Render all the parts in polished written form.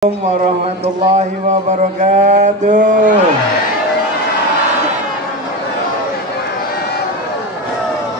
Warahmatullahi wabarakatuh.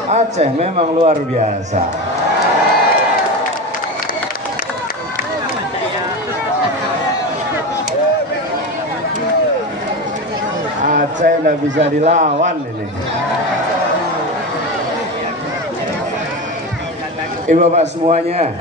Aceh memang luar biasa. Aceh nggak bisa dilawan ini. Ibu bapak semuanya,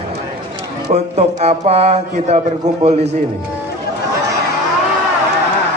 untuk apa kita berkumpul di sini?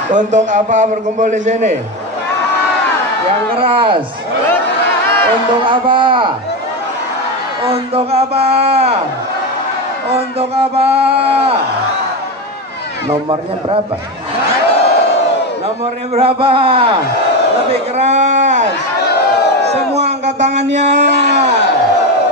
Untuk apa berkumpul di sini? Yang keras. Untuk apa? Untuk apa? Untuk apa? Nomornya berapa? Nomornya berapa? Lebih keras. Semua angkat tangannya.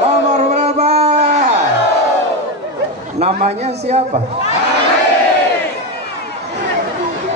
Nomor berapa? Namanya siapa?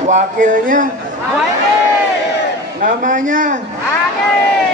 Wakilnya? Namanya?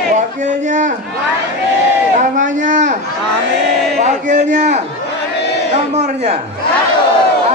Wakilnya? Namanya? Wakilnya? Nomornya?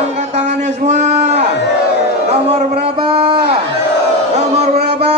Angkat tangannya semua. Nomor berapa? Nomor berapa?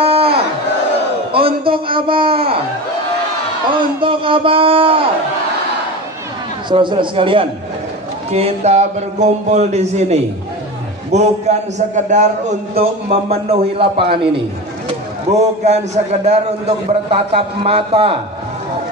Untuk apa? Untuk apa? Saudara-saudara sekalian, kita berkumpul di sini bukan sekedar untuk memenuhi lapangan ini, bukan sekedar untuk bertatap mata,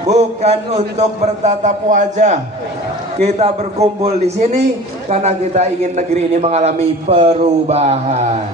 bukan untuk bertatap wajah. Kita berkumpul di sini karena kita ingin negeri ini mengalami perubahan.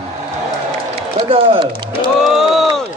Betul? Betul.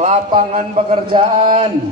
Lapangan pekerjaan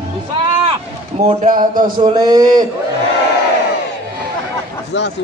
mudah atau sulit?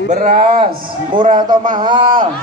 Beras murah atau mahal?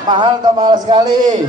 Mahal atau mahal sekali?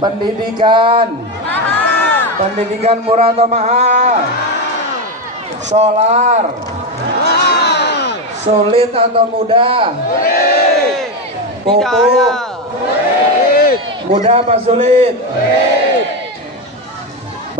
Pendidikan? Pendidikan murah atau mahal? Solar sulit atau mudah? Pupuk mudah apa sulit?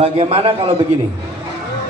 Bagaimana kalau begini?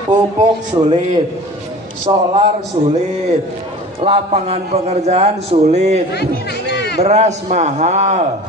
Pupuk sulit, solar sulit, lapangan pekerjaan sulit, beras mahal,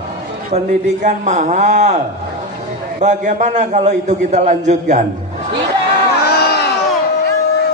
pendidikan mahal. Bagaimana kalau itu kita lanjutkan?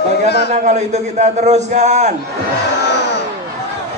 Bagaimana kalau itu kita teruskan?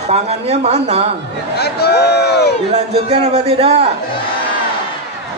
Tangannya mana? Dilanjutkan apa tidak?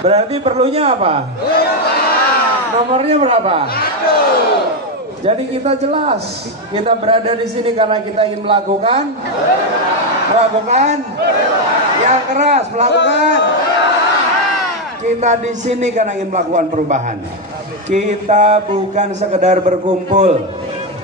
Berarti perlunya apa? Nomornya berapa? Jadi kita jelas, kita berada di sini karena kita ingin melakukan yang keras, melakukan. Kita di sini karena ingin melakukan perubahan. Kita bukan sekedar berkumpul,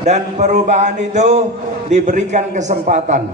dan perubahan itu diberikan kesempatan.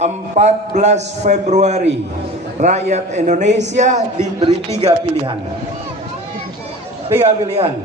14 Februari, rakyat Indonesia diberi 3 pilihan. 3 pilihan.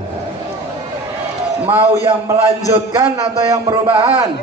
Mau yang melanjutkan atau yang perubahan?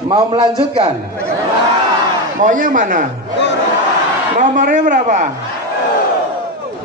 Mau melanjutkan? Maunya mana? Nomornya berapa?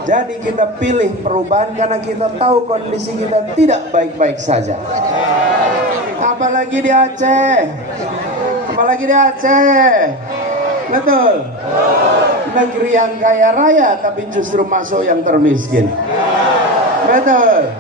Jadi kita pilih perubahan karena kita tahu kondisi kita tidak baik-baik saja. Apalagi di Aceh. Apalagi di Aceh. Betul. Negeri yang kaya raya tapi justru masuk yang termiskin. Betul.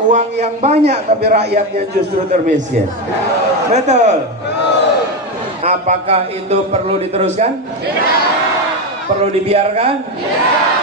Uang yang banyak tapi rakyatnya justru termiskin. Betul. Apakah itu perlu diteruskan? Tidak. Perlu dibiarkan? Tidak.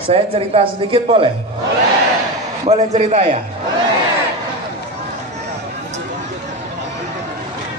Saya cerita sedikit boleh? Boleh. Boleh cerita ya? Boleh.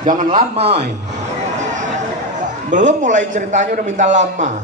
Jangan lama ya. Belum mulai ceritanya udah minta lama.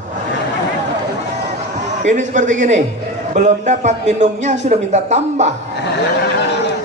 Ini seperti gini, belum dapat minumnya sudah minta tambah.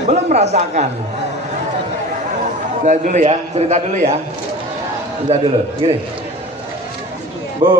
Belum merasakan. Cerita dulu ya, cerita dulu ya. Cerita dulu, gini. Bu,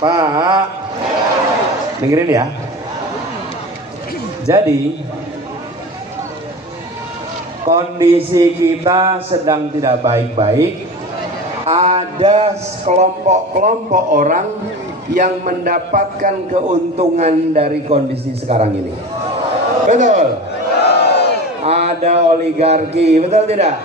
Pak, dengerin ya. Jadi kondisi kita sedang tidak baik-baik. Ada kelompok-kelompok orang yang mendapatkan keuntungan dari kondisi sekarang ini. Betul. ada oligarki, betul tidak?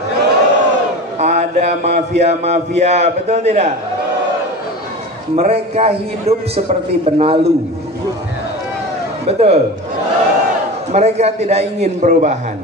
Ada mafia-mafia, betul tidak? Mereka hidup seperti benalu, betul? Mereka tidak ingin perubahan.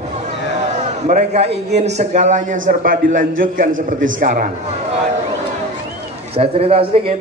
Mereka ingin segalanya serba dilanjutkan seperti sekarang. Saya cerita sedikit.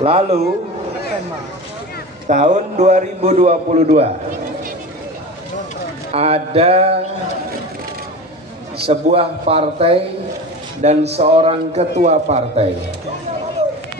Lalu tahun 2022 ada sebuah partai dan seorang ketua partai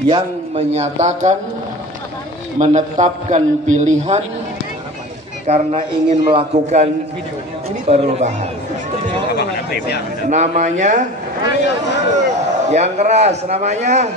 yang menyatakan menetapkan pilihan karena ingin melakukan perubahan. Namanya yang keras, namanya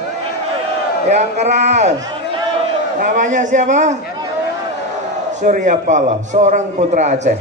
yang keras. Namanya siapa? Surya Paloh, seorang putra Aceh.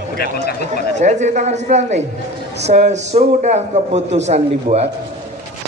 Saya ceritakan sebentar nih. Sesudah keputusan dibuat,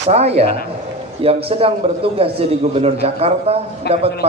saya yang sedang bertugas jadi gubernur Jakarta dapat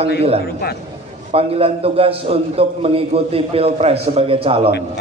panggilan tugas untuk mengikuti pilpres sebagai calon.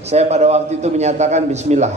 Saya pada waktu itu menyatakan bismillah.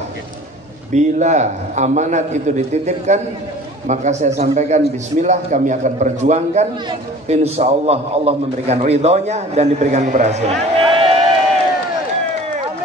Bila amanat itu dititipkan, maka saya sampaikan bismillah, kami akan perjuangkan. Insya Allah Allah memberikan ridhonya dan diberikan keberhasilan.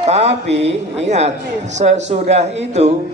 Tapi ingat, sesudah itu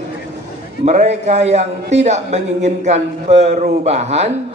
mereka yang tidak menginginkan perubahan,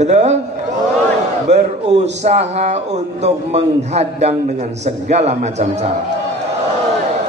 betul? Berusaha untuk menghadang dengan segala macam cara.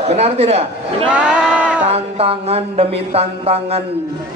Benar tidak? Benar. Tantangan demi tantangan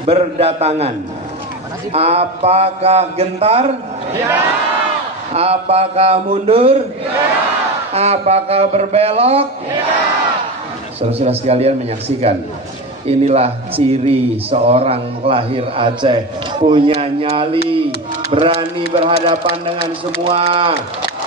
berdatangan. Apakah gentar? Ya. Apakah mundur? Ya. Apakah berbelok? Ya. Saudara sekalian menyaksikan. Inilah ciri seorang lahir Aceh, punya nyali, berani berhadapan dengan semua,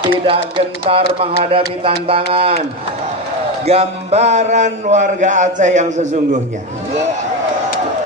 tidak gentar menghadapi tantangan. Gambaran warga Aceh yang sesungguhnya.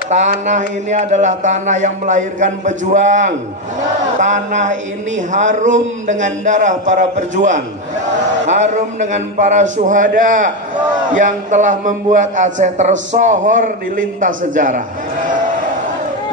Tanah ini adalah tanah yang melahirkan pejuang. Tanah ini harum dengan darah para pejuang, harum dengan para syuhada yang telah membuat Aceh tersohor di lintas sejarah.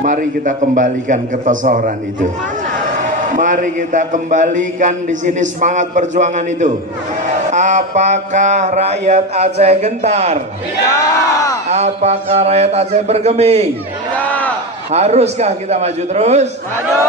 Mari kita kembalikan ketersohoran itu. Mari kita kembalikan di sini semangat perjuangan itu. Apakah rakyat Aceh gentar? Tidak. Apakah rakyat Aceh bergeming? Tidak. Haruskah kita maju terus? Maju.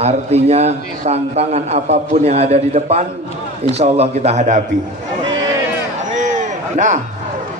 Artinya tantangan apapun yang ada di depan, insya Allah kita hadapi. Nah,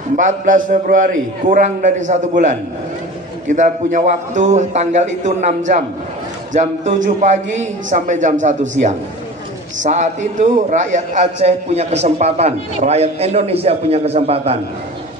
14 Februari, kurang dari 1 bulan. Kita punya waktu tanggal itu 6 jam. Jam 7 pagi sampai jam 1 siang. Saat itu rakyat Aceh punya kesempatan, rakyat Indonesia punya kesempatan.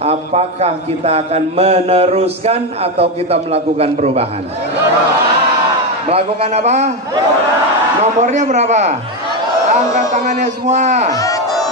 Apakah kita akan meneruskan atau kita melakukan perubahan? Melakukan apa? Nomornya berapa? Angkat tangannya semua.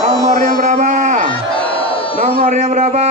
Nomornya berapa? Nomornya berapa?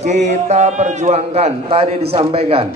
Kita perjuangkan. Tadi disampaikan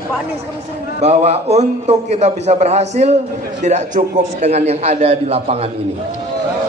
bahwa untuk kita bisa berhasil tidak cukup dengan yang ada di lapangan ini.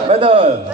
Betul?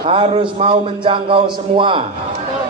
Harus mau menjangkau semua.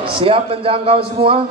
Siap menjangkau semua?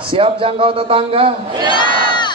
Siap jangkau tetangga?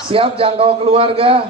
Siap jangkau keluarga?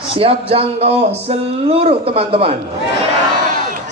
Siap jangkau seluruh teman-teman?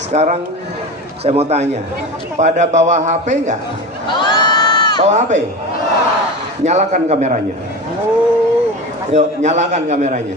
Sekarang saya mau tanya, pada bawa HP nggak? Bawa HP? Nyalakan kameranya. Yuk, nyalakan kameranya.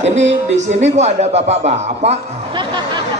Ini di sini kok ada bapak-bapak?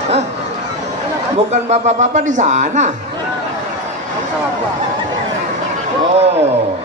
Hah? Bukan bapak-bapak di sana? Oh.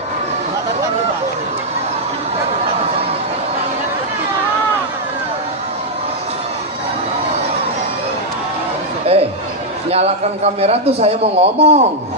Nyalakan kamera tuh saya mau ngomong.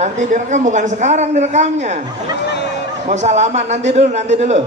Nanti direkam, bukan sekarang direkamnya. Mau salaman nanti dulu.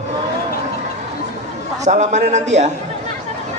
Salamannya nanti ya.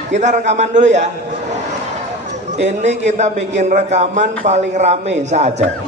Kita rekaman dulu ya. Ini kita bikin rekaman paling rame se-Aceh.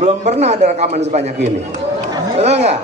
Belum pernah ada rekaman sebanyak ini. Betul nggak?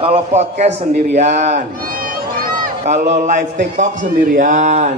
Kalau podcast sendirian, kalau live TikTok sendirian,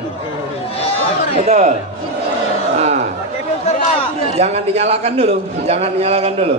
Betul. Nah, jangan dinyalakan dulu, jangan dinyalakan dulu.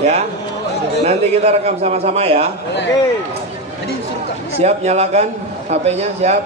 Ya. Nanti kita rekam sama-sama ya. Siap nyalakan HP-nya, siap?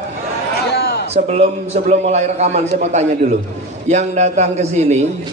Sebelum mulai rekaman saya mau tanya dulu. Yang datang ke sini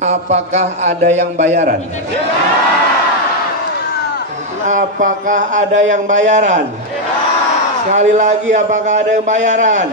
apakah ada yang bayaran? Apakah ada yang bayaran? Sekali lagi, apakah ada yang bayaran?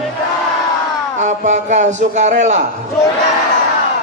Apakah sukarela?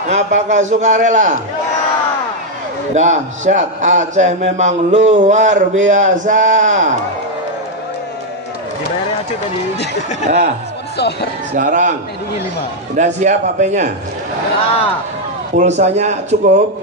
Apakah sukarela? Dahsyat, Aceh memang luar biasa. Dibayarnya Aceh tadi. Nah, sekarang udah siap HP-nya? Pulsanya cukup?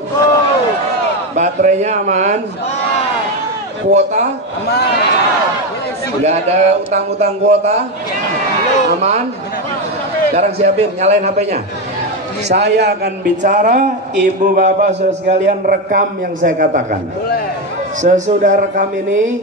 Baterainya aman? Kuota? Nggak ada utang-utang kuota? Aman? Sekarang siapin, nyalain HP-nya. Saya akan bicara, ibu bapak saudara sekalian rekam yang saya katakan. Sesudah rekam ini,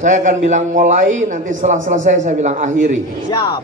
saya akan bilang mulai, nanti setelah selesai saya bilang akhiri. Siap.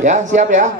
Ya, siap ya?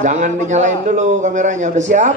Jangan dinyalain dulu kameranya, udah siap?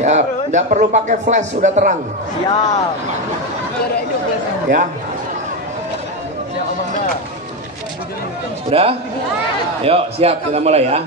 Ya, nggak perlu pakai flash, sudah terang. Siap. Ya. Udah? Yuk, siap, kita mulai ya.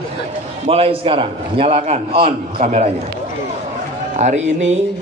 Mulai sekarang, nyalakan, on kameranya. Hari ini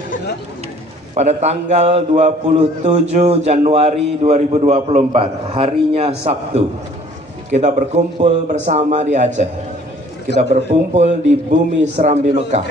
pada tanggal 27 Januari 2024, harinya Sabtu, kita berkumpul bersama di Aceh. Kita berkumpul di bumi Serambi Mekah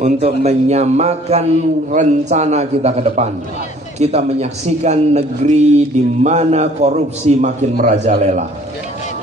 untuk menyamakan rencana kita ke depan. Kita menyaksikan negeri di mana korupsi makin merajalela.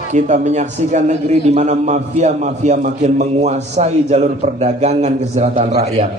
Kita menyaksikan negeri di mana mafia-mafia makin menguasai jalur perdagangan kesejahteraan rakyat.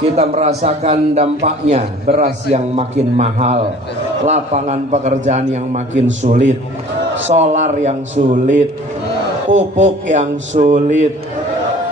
Kita merasakan dampaknya, beras yang makin mahal, lapangan pekerjaan yang makin sulit, solar yang sulit, pupuk yang sulit,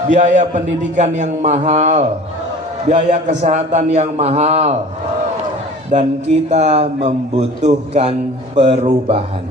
biaya pendidikan yang mahal, biaya kesehatan yang mahal, dan kita membutuhkan perubahan.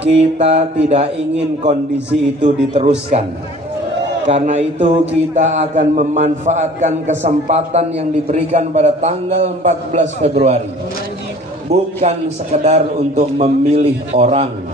Kita tidak ingin kondisi itu diteruskan. Karena itu kita akan memanfaatkan kesempatan yang diberikan pada tanggal 14 Februari. Bukan sekedar untuk memilih orang,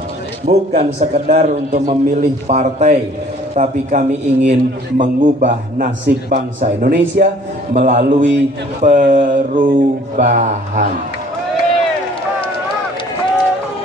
bukan sekedar untuk memilih partai, tapi kami ingin mengubah nasib bangsa Indonesia melalui perubahan.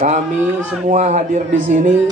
Kami semua hadir di sini.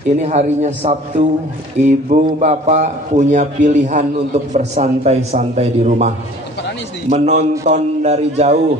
Ini harinya Sabtu. Ibu bapak punya pilihan untuk bersantai-santai di rumah, menonton dari jauh.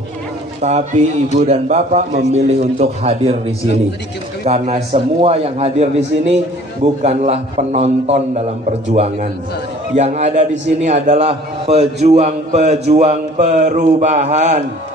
Tapi ibu dan bapak memilih untuk hadir di sini karena semua yang hadir di sini bukanlah penonton dalam perjuangan. Yang ada di sini adalah pejuang-pejuang perubahan.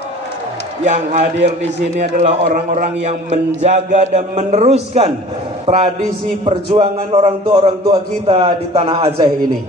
Yang hadir di sini adalah orang-orang yang menjaga dan meneruskan tradisi perjuangan orang tua kita di tanah Aceh ini.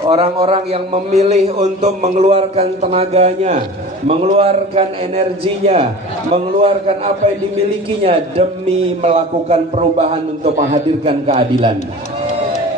Orang-orang yang memilih untuk mengeluarkan tenaganya, mengeluarkan energinya, mengeluarkan apa yang dimilikinya demi melakukan perubahan untuk menghadirkan keadilan.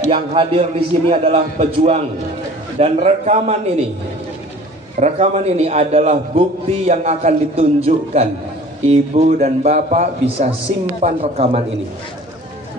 Yang hadir di sini adalah pejuang, dan rekaman ini adalah bukti yang akan ditunjukkan. Ibu dan bapak bisa simpan rekaman ini,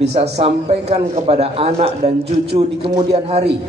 bisa sampaikan kepada anak dan cucu di kemudian hari.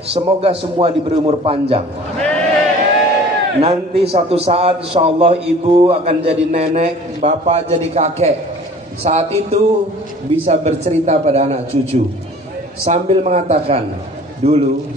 Semoga semua diberi umur panjang. Nanti satu saat insya Allah ibu akan jadi nenek, bapak jadi kakek. Saat itu bisa bercerita pada anak cucu sambil mengatakan, dulu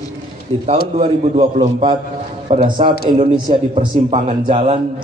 di tahun 2024 pada saat Indonesia di persimpangan jalan,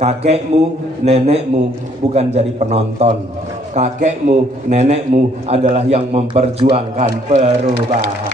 kakekmu, nenekmu bukan jadi penonton. Kakekmu, nenekmu adalah yang memperjuangkan perubahan.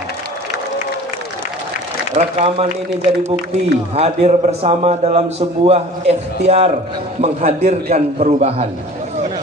Rekaman ini jadi bukti hadir bersama dalam sebuah ikhtiar menghadirkan perubahan,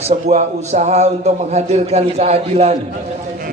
sebuah usaha untuk menghadirkan keadilan,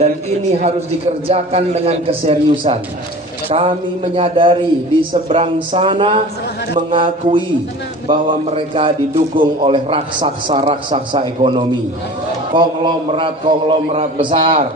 dan ini harus dikerjakan dengan keseriusan. Kami menyadari di seberang sana mengakui bahwa mereka didukung oleh raksasa-raksasa ekonomi. konglomerat besar.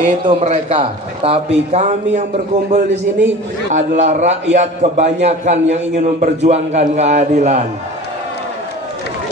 Itu mereka. Tapi kami yang berkumpul di sini adalah rakyat kebanyakan yang ingin memperjuangkan keadilan.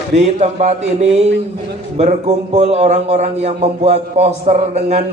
Di tempat ini berkumpul orang-orang yang membuat poster dengan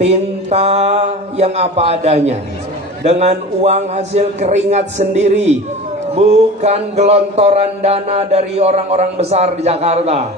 tinta yang apa adanya, dengan uang hasil keringat sendiri, bukan gelontoran dana dari orang-orang besar di Jakarta.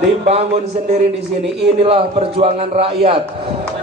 Dibangun sendiri di sini. Inilah perjuangan rakyat.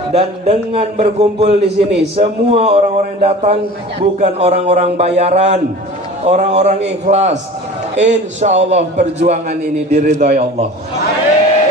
Dan dengan berkumpul di sini, semua orang-orang yang datang bukan orang-orang bayaran, orang-orang ikhlas. Insya Allah perjuangan ini diridhoi Allah.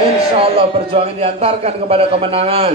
Insya Allah perjuangan diantarkan kepada kemenangan.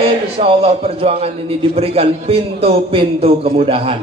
Insya Allah perjuangan ini diberikan pintu-pintu kemudahan.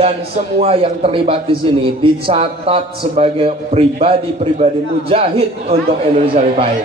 Dan semua yang terlibat di sini dicatat sebagai pribadi-pribadi mujahid untuk Indonesia lebih baik.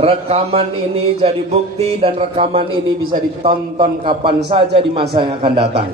Rekaman ini jadi bukti dan rekaman ini bisa ditonton kapan saja di masa yang akan datang.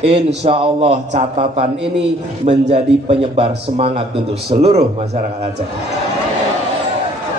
Insya Allah catatan ini menjadi penyebar semangat untuk seluruh masyarakat Aceh.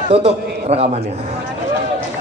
Tutup rekamannya.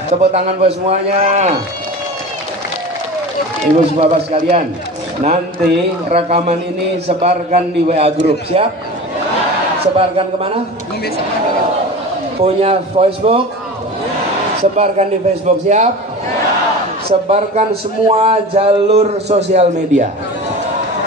Tepuk tangan buat semuanya. Ibu bapak sekalian, nanti rekaman ini sebarkan di WA grup, siap? Sebarkan kemana? Punya Facebook? Sebarkan di Facebook, siap? Sebarkan semua jalur sosial media.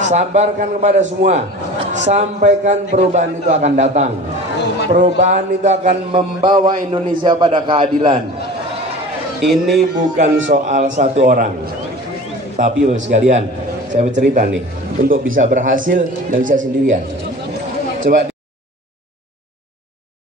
Sabarkan kepada semua. Sampaikan perubahan itu akan datang. Perubahan itu akan membawa Indonesia pada keadilan. Ini bukan soal satu orang. Tapi sekalian, saya bercerita nih, untuk bisa berhasil, nggak bisa sendirian. Coba